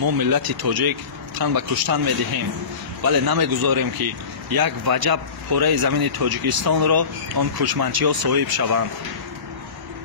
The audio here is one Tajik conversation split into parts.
мо миллати тоҷик тан ба куштан медиҳем, вале намегузорем ки як ваҷаб пораи замини Тоҷикистонро он кӯчманчиҳо соҳиб шаванд.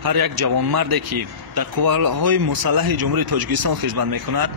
ҳар як ҷавонмарде ки дар қувваҳои мусаллаҳи ҷумҳурии Тоҷикистон хизмат мекунад,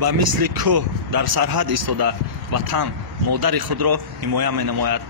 ба мисли кӯҳ дар сарҳад истода ватан модари худро ҳимоя менамояд.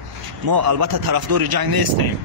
мо албатта тарафдори ҷанг нестем,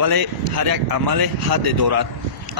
вале ҳар як амале ҳадде дорад.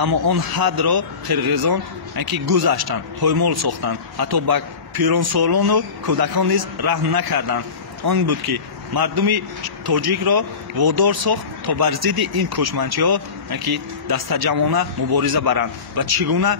аммо он ҳадро қирғизон ки гузаштанд, поймол сохтанд, ҳатто ба пиронсолону кӯдакон низ раҳм накарданд. он буд ки мардуми тоҷикро водор сохт то бар зидди ин кӯчманчиҳо ки дастаҷамона мубориза баранд ва чӣ гуна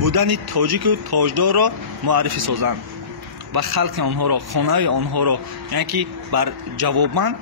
будани тоҷику тоҷдорро муаррифӣ созанд ва халқи онҳоро, хонаи онҳоро ки бар ҷавобманд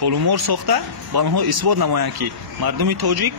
толумор сохта ба онҳо исбот намоянд ки мардуми тоҷик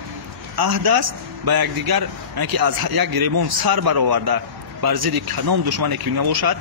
аҳд аст ба якдигар ки аз як гиребон сар бароварда бар зидди кадом душмане ки набошад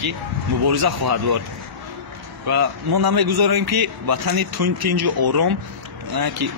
ки мубориза хоҳад бурд. ва мо намегузорем ки ватани тинҷу ором,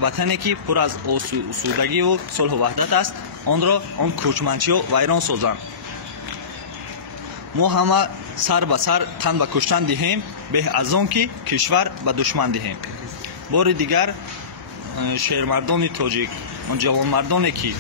ватане ки пур аз осудагию сулҳу ваҳдат аст, онро он кӯчманчиҳо вайрон созанд. мо ҳама сар ба сар тан ба куштан диҳем, беҳ аз он ки кишвар ба душман диҳем. бори дигар шермардони тоҷик, он ҷавонмардоне ки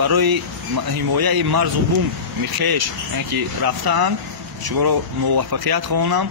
барои ҳимояи марзу бум михеш ки рафтаанд, шуморо муваффақият хоҳонам.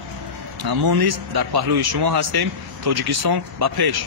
мо низ дар паҳлӯи шумо ҳастем. Тоҷикистон ба пеш!